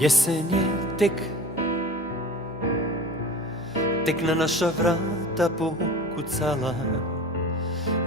Jesen je tek na naša vrata pokucala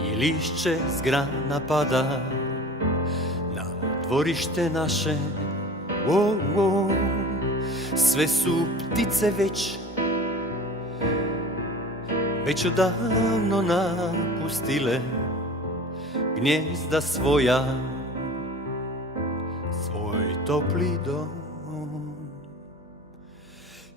i lišće s grana pada na dvorište naše. Sve su ptice već odavno napustile gnjezda svoja, svoj topli dom.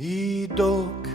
I dok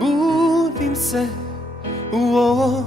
budim se u ovo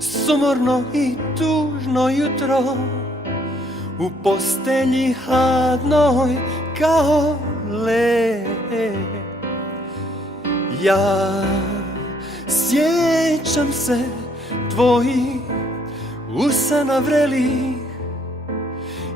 sumorno i tužno jutro, u postelji hladnoj kao led, ja sjećam se tvojih usana vrelih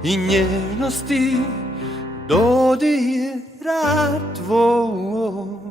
i nježnosti dodira tvoj.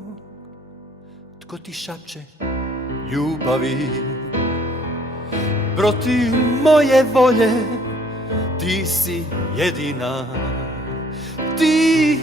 Tko ti šapće ljubavi protiv moje volje, ti si jedina, ti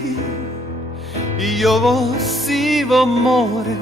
i ovo sivo more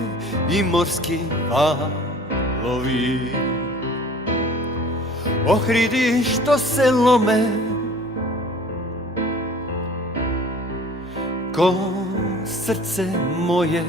i morski valovi, ohridi što se lome ko srce moje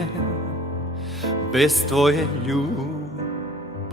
bez tvoje ljubavi.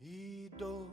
I dok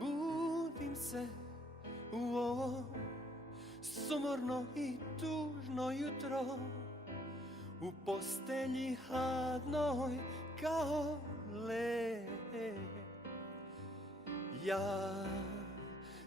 budim se u ovo sumorno i tužno jutro, u postelji hladnoj kao led, ja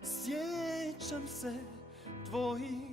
sjećam se tvojih